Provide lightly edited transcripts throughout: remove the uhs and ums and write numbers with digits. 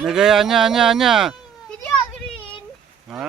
Nagaya nya. Hindi ako green. Ha?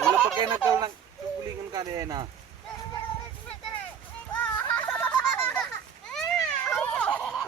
Wala pa kayo nagkaulang kukulingan ka rin na.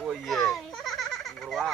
Oh yeah. Ngurwa.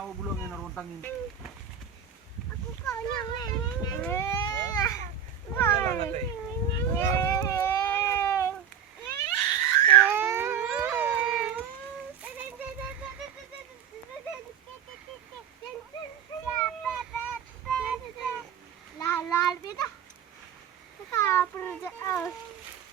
Ako bulong yang naruntangin. Aku kanya.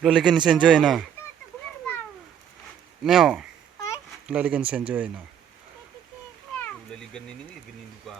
Laligan si Enjoy na. Neo. Laligan si Enjoy na. Laligan ini ganin juga.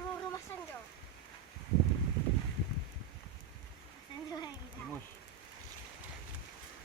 Rumah Sanjo.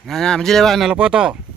Nah, menjadi apa? Nalo foto.